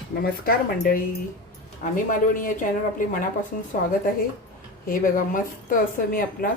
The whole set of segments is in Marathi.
नमस्कार मंडळी, आम्ही मालवणी या चॅनल आपले मनापासून स्वागत आहे। हे बघा, मस्त असं मी आपला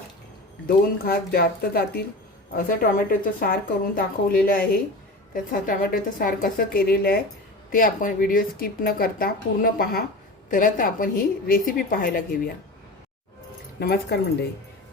2 घास जास्त जातील असं टोमॅटोचं सार करून दाखवलेलं आहे। त्याचा टोमॅटोचं सार कसं केलेलं आहे ते आपण व्हिडिओ स्किप न करता पूर्ण पहा, तरच आपण ही रेसिपी पाहायला घेऊया। नमस्कार मंडळी,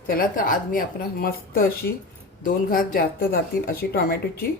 चला तर आज मी आपला मस्त अशी 2 घास जास्त जातील अशी टोमॅटोची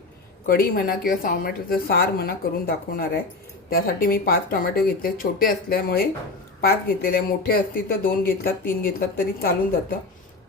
कढी म्हणा किंवा टोमॅटोचं सार म्हणा करून दाखवणार आहे। त्यासाठी मी 5 टोमॅटो घेतले, छोटे असल्यामुळे 5 घेतलेले, मोठे असतील तर 2 घेतलात 3 घेतलात तरी चालून जातं।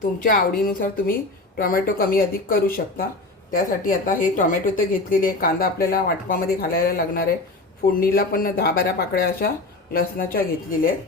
तुमच्या आवडीनुसार तुम्ही टोमॅटो कमी अधिक करू शकता। त्यासाठी आता हे टोमॅटो तर घेतलेले आहे, कांदा आपल्याला वाटपामध्ये घालायला लागणार आहे। फोडणीला पण 10-12 पाकळ्या अशा लसणाच्या घेतलेल्या आहेत।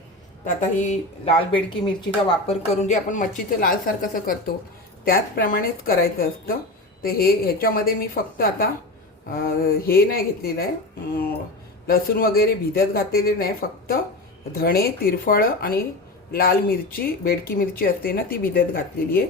तर आता ही लाल बेडकी मिरचीचा वापर करून जे आपण मच्छीचं लालसार कसं करतो त्याचप्रमाणेच करायचं असतं। तर ह्याच्यामध्ये मी फक्त आता हे नाही घेतलेलं आहे, लसूण वगैरे भिजत घातलेले नाही, फक्त धणे, तिरफळ आणि लाल मिरची, बेडकी मिरची असते ना ती भिजत घातलेली आहे।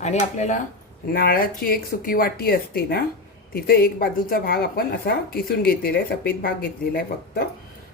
आणि आपल्याला नाळाची एक सुकी वाटी असते ना, तिथे एक बाजूचा भाग आपण असा किसून घेतलेला आहे, सफेद भाग घेतलेला आहे फक्त,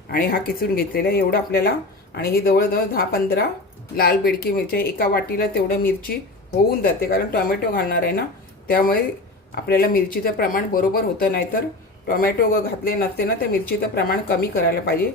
आणि हा किसून घेतलेला आहे एवढं आपल्याला। आणि ही जवळजवळ 10-15 लाल बेडकी मिरची, एका वाटीला तेवढं मिरची होऊन जाते, कारण टोमॅटो घालणार आहे ना, त्यामुळे आपल्याला मिरचीचं प्रमाण बरोबर होतं। नाहीतर टोमॅटो घातले नसते ना तर मिरचीचं प्रमाण कमी करायला पाहिजे।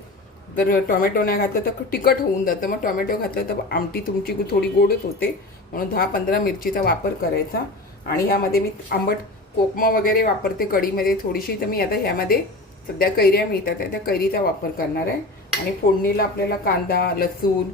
जर टोमॅटो नाही घातलं तर तिखट होऊन जातं, मग टोमॅटो घातलं तर आमटी तुमची थोडी गोडच होते, म्हणून 10-15 मिरचीचा वापर करायचा। आणि ह्यामध्ये मी आंबट कोकमा वगैरे वापरते कढीमध्ये थोडीशी, तर मी आता ह्यामध्ये सध्या कैऱ्या मिळतात त्या कैरीचा वापर करणार आहे। आणि फोडणीला आपल्याला कांदा, लसूण,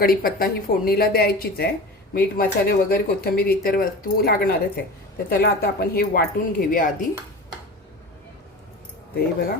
कढीपत्ता ही फोडणीला द्यायचीच आहे। मीठ, मसाले वगैरे, कोथिंबीर, इतर वस्तू लागणारच आहे। तर त्याला आता आपण हे वाटून घेऊया आधी। ते बघा,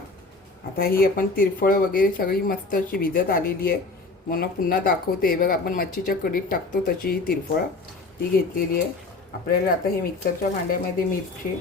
आता ही आपण तिरफळ वगैरे सगळी मस्त अशी भिजत आलेली आहे, म्हणून पुन्हा दाखवते। हे बघा, आपण मच्छीच्या कढीत टाकतो तशी ही तिरफळ ती घेतलेली आहे। आपल्याला आता हे मिक्सरच्या भांड्यामध्ये मिरची,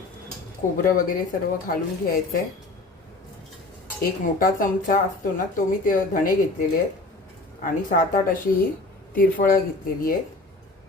खोबरं वगैरे सर्व घालून घ्यायचं आहे। एक मोठा चमचा असतो ना तो मी ते धणे घेतलेले आहेत आणि 7-8 अशी ही तिरफळं घेतलेली आहे,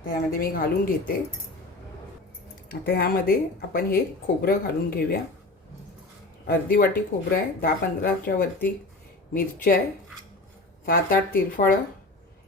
त्यामध्ये मी घालून घेते। आता ह्यामध्ये आपण हे खोबरं घालून घेऊया। अर्धी वाटी खोबरं आहे, 10-15च्या वरती मिरच्या आहे, 7-8 तिरफळं,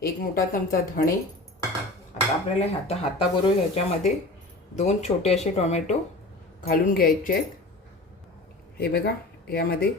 एक मोठा चमचा धणे। आता आपल्याला हाताबरोबर ह्याच्यामध्ये 2 छोटे असे टोमॅटो घालून घ्यायचे आहेत। हे बघा, यामध्ये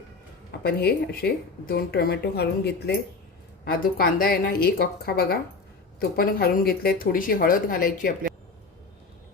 आपण हे असे 2 टोमॅटो घालून घेतले। हा जो कांदा आहे ना, एक अख्खा बघा तो पण घालून घेतला आहे। थोडीशी हळद घालायची आपल्याला।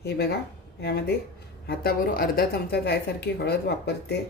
हे बघा, यामध्ये हाताबरोबर अर्धा चमचा जायसारखी हळद वापरते।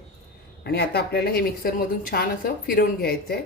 आणि आता आपल्याला हे मिक्सरमधून छान असं फिरवून घ्यायचं आहे।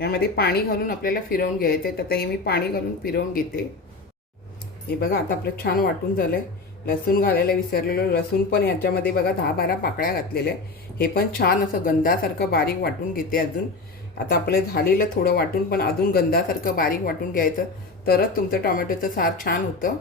यामध्ये पाणी घालून आपल्याला फिरवून घ्यायचं आहे। आता हे मी पाणी घालून फिरवून घेते। हे बघा, आता आपलं छान वाटून झालं आहे। लसूण घालायला विसरलेलो, लसूण पण याच्यामध्ये बघा 10-12 पाकळ्या घातलेल्या आहे। हे पण छान असं गंधासारखं बारीक वाटून घेते अजून। आता आपलं झालेलं थोडं वाटून, पण अजून गंधासारखं बारीक वाटून घ्यायचं, तरच तुमचं टोमॅटोचं सार छान होतं।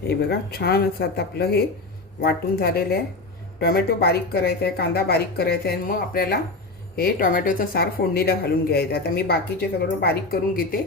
हे बघा, छान असं आता आपलं हे वाटून झालेलं आहे। टोमॅटो बारीक करायचा आहे, कांदा बारीक करायचा आहे, मग आपल्याला हे टोमॅटोचं सार फोडणीला घालून घ्यायचं। आता मी बाकीचे सगळं बारीक करून घेते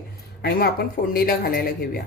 आणि मग आपण फोडणीला घालायला घेऊया।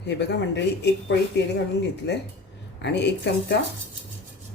हे बघा मंडळी, एक पळी तेल घालून घेतलं आहे आणि 1 चमचा,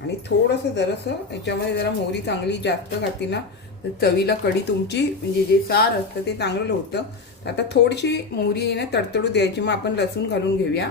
आणि थोडंसं जरासं याच्यामध्ये जरा मोहरी चांगली जास्त घातली ना तर चवीला कढी तुमची म्हणजे जे सार असतं ते चांगलं होतं। तर आता थोडीशी मोहरी ना तडतडू द्यायची, मग आपण लसूण घालून घेऊया।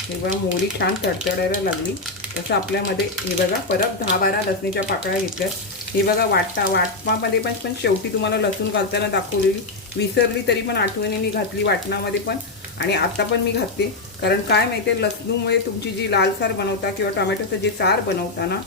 हे बघा, मोहरी छान तडतडायला लागली तसं आपल्यामध्ये हे बघा परत 10-12 लसणीच्या पाकळ्या घेतल्यात। हे बघा, वाटणामध्ये पण शेवटी तुम्हाला लसूण घालताना दाखवलेली, विसरली तरी पण आठवणीने घातली वाटणामध्ये पण, आणि आता पण मी घातते। कारण काय माहिती आहे, लसणूमुळे तुमची जी लाल सार बनवता किंवा टोमॅटोचं जे सार बनवता ना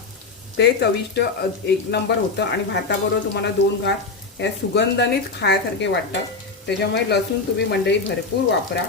ते चविष्ट एक नंबर होतं, आणि भाताबरोबर तुम्हाला 2 घास या सुगंधानेच खाण्यासारखे वाटतात। त्याच्यामुळे लसूण तुम्ही मंडळी भरपूर वापरा,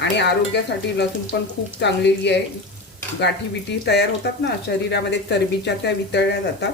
आणि आरोग्यासाठी लसूण पण खूप चांगलेली आहे। गाठी बिठी तयार होतात ना शरीरामध्ये चरबीच्या, त्या वितळल्या जातात,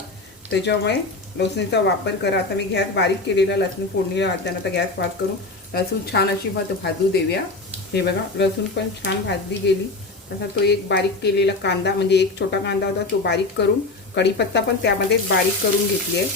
त्याच्यामुळे लसणीचा वापर करा। आता मी गॅस बारीक केलेला, लसूण फोडणीला घालताना आता गॅस फास्ट करून लसूण छान अशी भाजू देऊया। हे बघा, लसूण पण छान भाजली गेली। तसा तो एक बारीक केलेला कांदा, म्हणजे एक छोटा कांदा होता तो बारीक करून, कढीपत्ता पण त्यामध्ये बारीक करून घेतली आहे।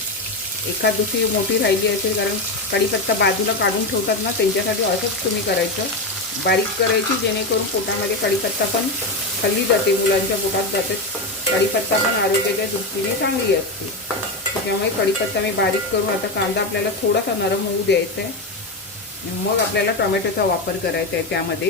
एखाद दुसरी मोठी राहिली असेल, कारण कढीपत्ता बाजूला काढून ठेवतात ना, त्यांच्यासाठी असंच तुम्ही करायचं, बारीक करायची, जेणेकरून पोटामध्ये कढीपत्ता पण खाल्ली जाते, मुलांच्या पोटात जाते। कढीपत्ता पण आरोग्याच्या दृष्टीने चांगली असते। त्याच्यामुळे कढीपत्ता मी बारीक करून आता कांदा आपल्याला थोडासा नरम होऊ द्यायचा आहे, मग आपल्याला टोमॅटोचा वापर करायचा आहे त्यामध्ये.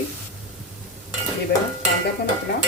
हे बघा कांदा पण आपला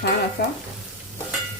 छान असा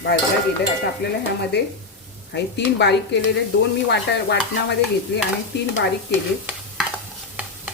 भाजला गेला. आता आपल्याला ह्यामध्ये हे 3 बारीक केलेले, 2 मी वाटणामध्ये घेतले आणि 3 बारीक केले.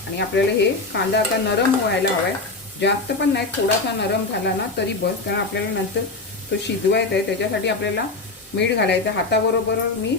आणि आपल्याला हे कांदा आता नरम व्हायला हवा आहे, जास्त पण नाही, थोडासा नरम झाला ना तरी बस, कारण आपल्याला नंतर तो शिजवायचा आहे. त्याच्यासाठी आपल्याला मीठ घालायचं. हाताबरोबर मी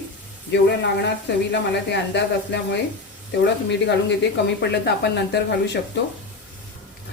जेवढं लागणार चवीला मला ते अंदाज असल्यामुळे तेवढंच मीठ घालून घेते. कमी पडलं तर आपण नंतर घालू शकतो.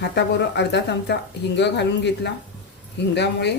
हाताबरोबर अर्धा चमचा हिंग घालून घेतला. हिंगामुळे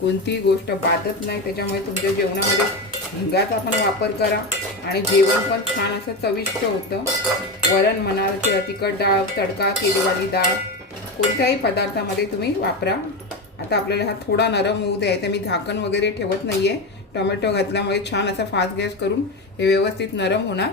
कोणतीही गोष्ट बाधत नाही, त्याच्यामुळे तुमच्या जेवणामध्ये हिंगाचा पण वापर करा आणि जेवण पण छान असं चविष्ट होतं. वरण म्हणा किंवा तिखट डाळ, तडका केलेली डाळ, कोणत्याही पदार्थामध्ये तुम्ही वापरा. आता आपल्याला हा थोडा नरम होऊ द्यायचा. मी झाकण वगैरे ठेवत नाही आहे, टोमॅटो घातल्यामुळे छान असा फास्ट गॅस करून हे व्यवस्थित नरम होणार.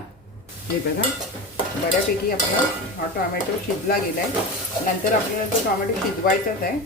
हे बघा बऱ्यापैकी आपला हा टोमॅटो शिजला गेला आहे. नंतर आपल्याला तो टोमॅटो शिजवायचाच आहे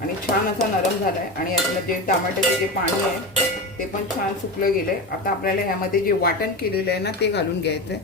आणि छान असा नरम झाला आहे आणि यातलं जे टोमॅटोचे जे पाणी आहे ते पण छान सुकलं गेलं आहे. आता आपल्याला ह्यामध्ये जे वाटण केलेलं आहे ना ते घालून घ्यायचं आहे.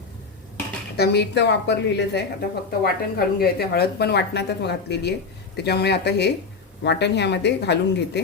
आता मीठ तर वापरलेलंच आहे, आता फक्त वाटण घालून घ्यायचं आहे. हळद पण वाटणातच घातलेली आहे, त्याच्यामुळे आता हे वाटण ह्यामध्ये घालून घेते.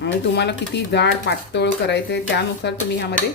आणि तुम्हाला किती जाड पातळ करायचं आहे त्यानुसार तुम्ही ह्यामध्ये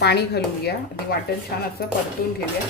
पाणी घालून घ्या आणि वाटण छान असं परतून घेऊया.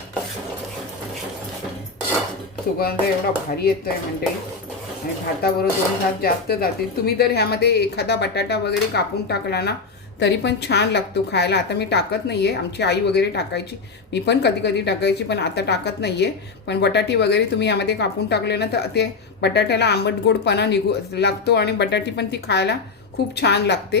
सुगंध एवढा भारी येतो आहे म्हणजे, आणि भाताबरोबर 2 घास जास्त जातील. तुम्ही जर ह्यामध्ये एखादा बटाटा वगैरे कापून टाकला ना तरी पण छान लागतो खायला. आता मी टाकत नाही आहे, आमची आई वगैरे टाकायची, मी पण कधी कधी टाकायची, पण आता टाकत नाही आहे. पण बटाटी वगैरे तुम्ही यामध्ये कापून टाकले ना तर ते बटाट्याला आंबट गोडपणा लागतो आणि बटाटी पण ती खायला खूप छान लागते.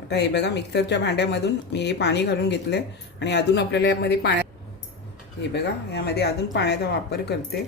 आता हे बघा मिक्सरच्या भांड्यामधून मी हे पाणी घालून घेतलं आहे आणि अजून आपल्याला यामध्ये हे बघा यामध्ये अजून पाण्याचा वापर करते.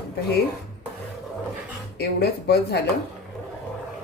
आता हे एवढंच बस झालं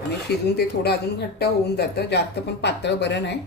आणि शिजून ते थोडं अजून घट्ट होऊन जातं, जास्त पण पातळ बरं नाही.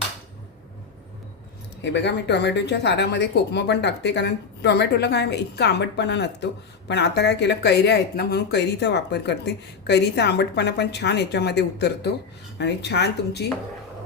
हे बघा मी टोमॅटोच्या सारामध्ये कोकमा पण टाकते, कारण टोमॅटोला काय इतका आंबटपणा नसतो. पण आता काय केलं, कैऱ्या आहेत ना म्हणून कैरीचा वापर करते. कैरीचा आंबटपणा पण छान याच्यामध्ये उतरतो आणि छान तुमची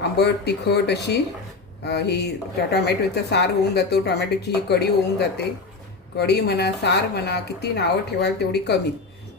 आंबट तिखट अशी ही टोमॅटोचा सार होऊन जातो. टोमॅटोची ही कढी होऊन जाते. कढी म्हणा, सार म्हणा, किती नावं ठेवाल तेवढी कमी.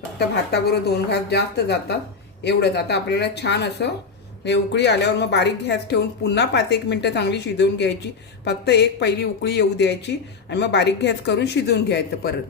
फक्त भाताबरोबर 2 घास जास्त जातात एवढंच. आता आपल्याला छान असं हे उकळी आल्यावर मग बारीक गॅस ठेवून पुन्हा 5-1 मिनटं चांगली शिजवून घ्यायची. फक्त एक पहिली उकळी येऊ द्यायची आणि मग बारीक गॅस करून शिजवून घ्यायचं परत.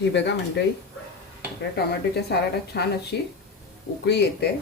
ही बघा मंडळी आपल्या टोमॅटोच्या साराला छान अशी उकळी येते.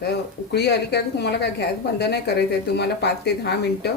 तर उकळी आली का तुम्हाला काय गॅस बंद नाही करायचं आहे, तुम्हाला 5 ते 10 मिनटं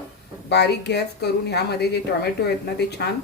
बारीक गॅस करून ह्यामध्ये जे टोमॅटो आहेत ना ते छान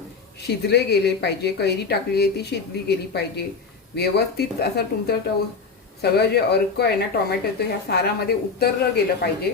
शिजले गेले पाहिजे. कैरी टाकली आहे ती शिजली गेली पाहिजे. व्यवस्थित असं तुमचं सगळं जे अर्क आहे ना टोमॅटोचं ह्या सारामध्ये उतरलं गेलं पाहिजे,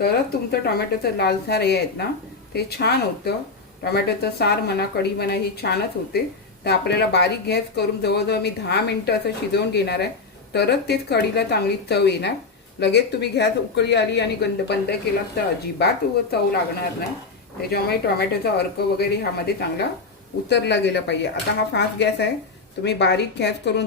तरच तुमचं टोमॅटोचं लालसार हे आहेत ना ते छान होतं. टोमॅटोचं सार म्हणा, कढी म्हणा ही छानच होते. तर आपल्याला बारीक गॅस करून जवळजवळ मी 10 मिनटं असं शिजवून घेणार आहे, तरच तेच कढीला चांगली चव येणार. लगेच तुम्ही गॅस उकळी आली आणि बंद केला तर अजिबात चव लागणार नाही. त्याच्यामुळे टोमॅटोचा अर्क वगैरे ह्यामध्ये चांगला उतरला गेला पाहिजे. आता हा फास्ट गॅस आहे, तुम्ही बारीक गॅस करून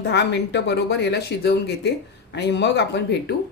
10 मिनटं बरोबर याला शिजवून घेते आणि मग आपण भेटू.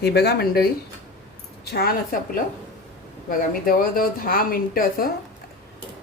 हे बघा मंडळी छान असं आपलं बघा मी जवळजवळ 10 मिनटं असं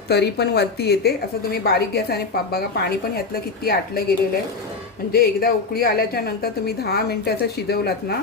तरी पण वरती येते. असं तुम्ही बारीक गॅस आणि बघा पाणी पण ह्यातलं किती आटलं गेलेलं आहे. म्हणजे एकदा उकळी आल्याच्या नंतर तुम्ही 10 मिनटं असं शिजवलात ना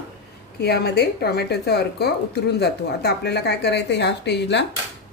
की यामध्ये टोमॅटोचा अर्क उतरून जातो. आता आपल्याला काय करायचं, ह्या स्टेजला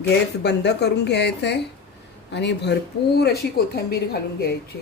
गॅस बंद करून घ्यायचं आहे आणि भरपूर अशी कोथिंबीर घालून घ्यायची.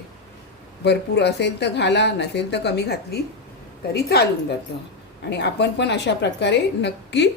भरपूर असेल तर घाला, नसेल तर कमी घातली तरी चालून जातं. आणि आपण पण अशा प्रकारे नक्की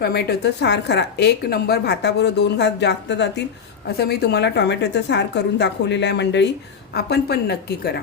टोमॅटोचं सार करा. 1 नंबर. भाताबरोबर 2 घास जास्त जातील असं मी तुम्हाला टोमॅटोचं सार करून दाखवलेलं आहे मंडळी. आपण पण नक्की करा.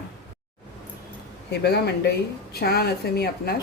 हे बघा मंडळी छान असं मी आपणास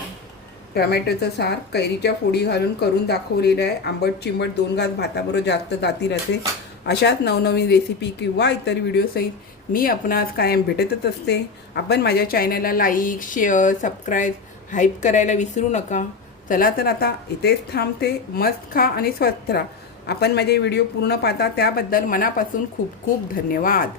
टोमॅटोचं सार कैरीच्या फोडी घालून करून दाखवलेलं आहे. आंबट चिंबट 2 घास भाताबरोबर जास्त जातील असे अशाच नवनवीन रेसिपी किंवा इतर व्हिडिओसहित मी आपणास कायम भेटतच असते. आपण माझ्या चॅनलला लाईक, शेअर, सबस्क्राईब, हाईप करायला विसरू नका. चला तर आता इथेच थांबते. मस्त खा आणि स्वस्थ राहा. आपण माझे व्हिडिओ पूर्ण पाहता त्याबद्दल मनापासून खूप खूप धन्यवाद.